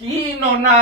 কি ননা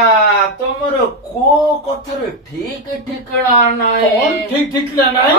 তোমার কো কথার ঠিক ঠিকଣା নাই ঠিক ঠিকনা নাই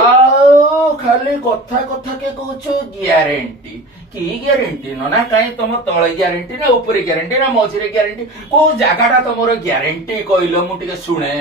খালি কথা কথা কে কହୁଛ ଗ୍ୟାରେଣ୍ଟି কি ଗ୍ୟାରେଣ୍ଟି ନନା କାଇଁ ତମ ତଳେ ଗ୍ୟାରେଣ୍ଟି ନା ଉପରେ ଗ୍ୟାରେଣ୍ଟି ନା ମଝିରେ ଗ୍ୟାରେଣ୍ଟି କୋଉ ଜାଗାଟା ତମର ଗ୍ୟାରେଣ୍ଟି କହିଲ ମୁଁ ଟିକେ ଶୁଣେ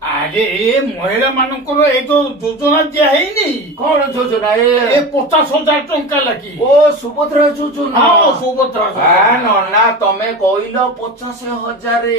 ଆରେ ଏ ମହିଳା ମାନଙ୍କର ଏ ଯୋଉ ଯୋଜନା ଦିଆ ହେଇନି କଣ ଯୋଜନା ଏ 50,000 ଟଙ୍କା ଲାଗି ଓ ସୁଭଦ୍ରା ଯୋଜନା ସୁଭଦ୍ରା ନନା ତମେ କହିଲ 50,000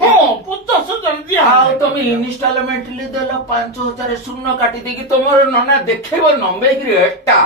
ହଁ 50,000 ଦିଆ ଆଉ ତମେ ଇନଷ୍ଟଲମେଣ୍ଟଲି ଦେଲ 5,000 ଶୂନ କାଟି ଦେଇକି ତମର ନନା ଦେଖେଇବ ନମ୍ବେଇକିରି ଏଟା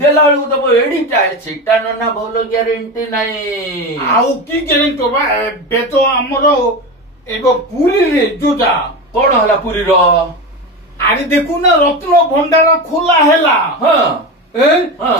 ଦେଲା ବେଳକୁ ଦବ ଏଡିଟା ସେଟା ନନା ଭଲ ଗ୍ୟାରେଣ୍ଟି ନାହିଁ ଆଉ କି ଗ୍ୟାରେଣ୍ଟି ହବା ଏବେ ତ ଆମର ଏବେ ପୁରୀରେ ଯୋଉଟା କଣ ହେଲା ପୁରୀର ଆରେ ଦେଖୁନା ରତ୍ନ ଭଣ୍ଡାର ଖୋଲା ହେଲା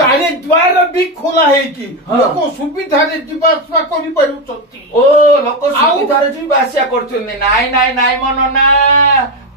ଚାରି ଦ୍ୱାର ବି ଖୋଲା ହେଇଛି ଲୋକ ସୁବିଧାରେ ଯିବା ଆସିବା କରିପାରୁଛନ୍ତି ଓ ଲୋକ ସୁବିଧାରେ ଯିବା ଆସିବା କରୁଛନ୍ତି ନାଇଁ ନାଇଁ ନାଇଁ ମନ ନା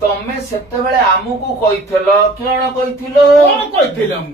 ତମେ ସେତେବେଳେ ଆମକୁ କହିଥିଲ କଣ କହିଥିଲ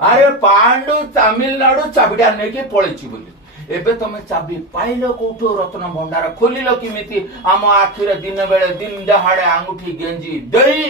ଆରେ ପାଣ୍ଡୁ ତାମିଲନାଡୁ ଚାବିଟା ନେଇକି ପଳେଇଛି ବୋଲି ଏବେ ତମେ ଚାବି ପାଇଲ କୋଉଠୁ ରତ୍ନ ଭଣ୍ଡାର ଖୋଲିଲ କେମିତି ଆମ ଆଖିରେ ଦିନ ବେଳେ ଦିନ ଦହାଡେ ଆଙ୍ଗୁଠି ଗେଞ୍ଜି ଦେଇ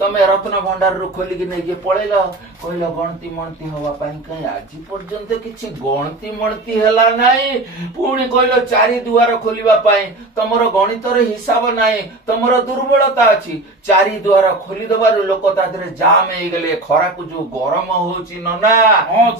ତମେ ରତ୍ନ ଭଣ୍ଡାରରୁ ଖୋଲିକି ନେଇକି ପଳେଇଲ କହିଲ ଗଣତି ମଣତି ହବା ପାଇଁ କାହିଁ ଆଜି ପର୍ଯ୍ୟନ୍ତ କିଛି ଗଣତି ମଣତି ହେଲା ନାହିଁ ପୁଣି କହିଲ ଚାରି ଦୁଆର ଖୋଲିବା ପାଇଁ ତମର ଗଣିତର ହିସାବ ନାହିଁ ତମର ଦୁର୍ବଳତା ଅଛି ଚାରି ଦୁଆର ଖୋଲିଦବାରୁ ଲୋକ ତା ଦେହରେ ଜାମ ହେଇଗଲେ ଖରାକୁ ଯୋଉ ଗରମ ହଉଛି ନନା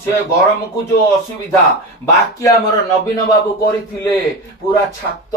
ସେ ଗରମକୁ ଯୋଉ ଅସୁବିଧା ବାକି ଆମର ନବୀନ ବାବୁ କରିଥିଲେ ପୁରା ଛାତ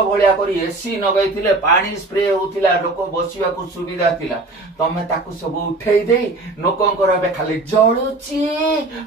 ଭଳିଆ କରି ଏସି ଲଗେଇଥିଲେ ପାଣି ସ୍ପ୍ରେ ହଉଥିଲା ଲୋକ ବସିବାକୁ ସୁବିଧା ଥିଲା ତମେ ତାକୁ ସବୁ ଉଠେଇ ଦେଇ ଲୋକଙ୍କର ଏବେ ଖାଲି ଜଳୁଛି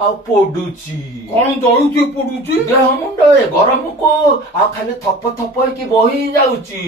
ଆଉ ପୋଡୁଛି କଣ ଜଳୁଛି ପୋଡୁଛି ଦେହ ମୁଣ୍ଡ ଏ ଗରମକୁ ଆଉ ଖାଲି ଥପ ଥପ ହେଇକି ବହି ଯାଉଛି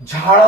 ଝାଳ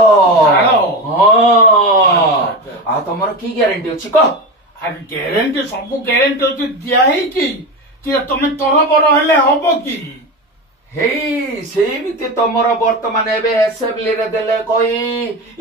ଆଉ ତମର କି ଗ୍ୟାରେଣ୍ଟି ଅଛି କହ ଗ୍ୟାରେଣ୍ଟି ସବୁ ଗ୍ୟାରେଣ୍ଟି ଅଛି ଦିଆ ହେଇଛି ତମେ ତରବର ହେଲେ ହବ କି ହେଇ ସେମିତି ତମର ବର୍ତ୍ତମାନ ଏବେ ଆସେମ୍ବଲିରେ ଦେଲେ କହି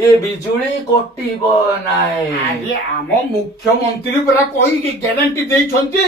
ଏ ବିଜୁଳି କଟିବ ନାହିଁ ଆମ ମୁଖ୍ୟମନ୍ତ୍ରୀ ପରା କହିକି ଗ୍ୟାରେଣ୍ଟି ଦେଇଛନ୍ତି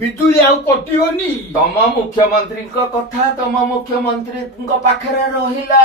ବିଜୁଳି ଆଉ କଟିବନି ତମ ମୁଖ୍ୟମନ୍ତ୍ରୀଙ୍କ କଥା ତମ ମୁଖ୍ୟମନ୍ତ୍ରୀଙ୍କ ପାଖରେ ରହିଲା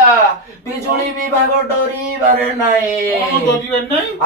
ବିଜୁଳି ବିଭାଗ ଡରିବାରେ ନାହିଁ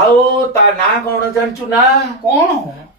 ଆଉ ତା ନାଁ କଣ ଜାଣିଛୁ ନା କଣ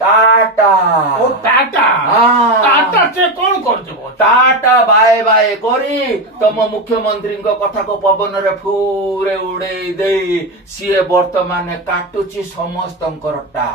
ଟାଟା ସେ କଣ କରିଦେବ ଟାଟା ବାଏ ବାଏ କରି ତମ ମୁଖ୍ୟମନ୍ତ୍ରୀଙ୍କ କଥାକୁ ପବନରେ ଫୁରେ ଉଡେଇ ଦେଇ ସିଏ ବର୍ତ୍ତମାନ କାଟୁଛି ସମସ୍ତଙ୍କର ଟା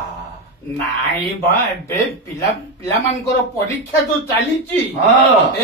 ନାଇଁ ବା ଏବେ ପିଲାମାନଙ୍କର ପରୀକ୍ଷା ଯୋଉ ଚାଲିଛି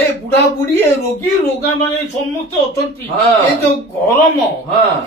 ଏ ବୁଢା ବୁଢୀ ରୋଗୀ ରୋଗା ମାନେ ସମସ୍ତେ ଅଛନ୍ତି ଏ ଯୋଉ ଗରମ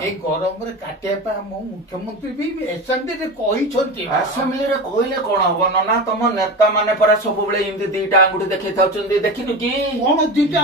ଏଇ ଗରମରେ କାଟିବା ପାଇଁ ଆମ ମୁଖ୍ୟମନ୍ତ୍ରୀ ବି ଆସେମ୍ବଲିରେ କହିଛନ୍ତି ଆସେମ୍ବଲିରେ କହିଲେ କଣ ହବ ନନା ତମ ନେତା ମାନେ ପରା ସବୁବେଳେ ଏମିତି ଦିଟା ଆଙ୍ଗୁଠି ଦେଖେଇ ଥାଉଛନ୍ତି ଦେଖିନୁ କି କଣ ଦିଟା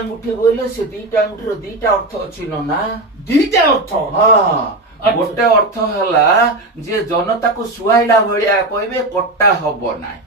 ଆଙ୍ଗୁଠି ବୋଇଲେ ସେ ଦିଟା ଆଙ୍ଗୁଠିର ଦିଟା ଅର୍ଥ ଅଛି ନନା ଦିଟା ଅର୍ଥ ଗୋଟେ ଅର୍ଥ ହେଲା ଯିଏ ଜନତାକୁ ସୁହାଇଲା ଭଳିଆ କହିବେ କଟା ହବ ନାହିଁ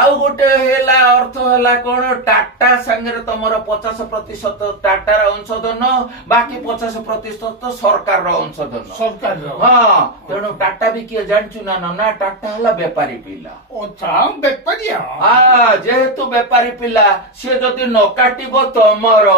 ଆଉ ଗୋଟେ ହେଲା ଅର୍ଥ ହେଲା କଣ ଟାଟା ସାଙ୍ଗରେ ତମର 50% ଟାଟାର ଅଂଶଧନ ବାକି 50% ସରକାରର ଅଂଶଧନ ତେଣୁ ଟାଟା ବି କିଏ ଜାଣିଛୁ ନା ନନା ଟାଟା ହେଲା ବେପାରୀ ପିଲା ଯେହେତୁ ବେପାରୀ ପିଲା ସିଏ ଯଦି ନ କାଟିବ ତମର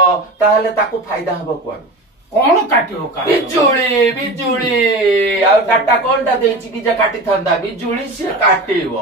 ତାହେଲେ ତାକୁ ଫାଇଦା ହବ କୁଆଡୁ କଣ କାଟିବ ବିଜୁଳି ଆଉ ଟାଟା କଣଟା ଦେଇଛି କି ଯେ କାଟିଥାନ୍ତା ବିଜୁଳି ସିଏ କାଟିବ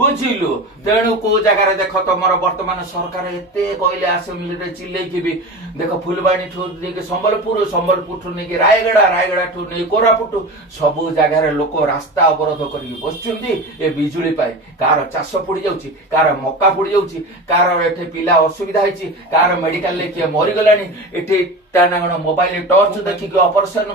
ବୁଝିଲୁ ତେଣୁ କୋଉ ଜାଗାରେ ଦେଖ ତମର ବର୍ତ୍ତମାନ ସରକାର ଏତେ କହିଲେ ଆସେମ୍ବଲିରେ ଚିଲେଇକି ବି ଦେଖ ଫୁଲବାଣୀ ଠୁ ନେଇକି ସମ୍ବଲପୁରଠୁ ନେଇକି ରାୟଗଡା ଠୁ ନେଇ କୋରାପୁଟ ସବୁ ଜାଗାରେ ଲୋକ ରାସ୍ତା ଅବରୋଧ କରିକି ବସୁଛନ୍ତି ଏ ବିଜୁଳି ପାଇଁ କାହାର ଚାଷ ପୋଡି ଯାଉଛି କାହାର ମକା ପୋଡି ଯାଉଛି କାହାର ଏଠି ପିଲା ଅସୁବିଧା ହେଇଛି କାହାର ମେଡିକାଲରେ କିଏ ମରିଗଲାଣି ଏଠି ମୋବାଇଲ ଟର୍ଚ୍ଚ ଦେଖିକି ଅପରେସନ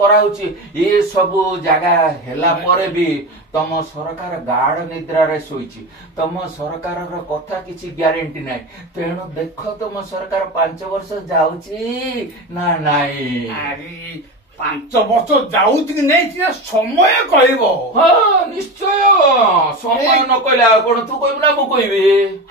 କରାହଉଛି ଏ ସବୁ ଜାଗା ହେଲା ପରେ ବି ତମ ସରକାର ଗାଢ ନିଦ୍ରାରେ ଶୋଇଛି ତମ ସରକାରର କଥା କିଛି ଗ୍ୟାରେଣ୍ଟି ନାହିଁ ତେଣୁ ଦେଖ ତମ ସରକାର 5 ବର୍ଷ ଯାଉଛି ନା ନାଇଁ 5 ବର୍ଷ ଯାଉଛି କି ନାଇଁ ସମୟ କହିବ ନିଶ୍ଚୟ ସମୟ ନ କହିଲେ ଆଉ କଣ ତୁ କହିବୁ ନା ମୁଁ କହିବି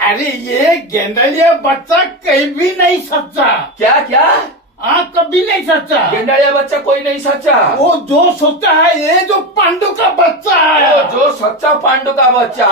ଆରେ ଇଏ ଗେଣ୍ଡାଳିଆ ବच्चा कहीं भी नहीं सच्चा क्या कभी नहीं सच्चा गेंडालिया बच्चा कोई नहीं सच्चा वो जो सच्चा है ये जो पांडु का बच्चा है जो सच्चा पांडु का बच्चा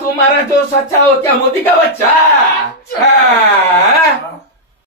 तुम्हारा जो सच्चा हो क्या मोदी का बच्चा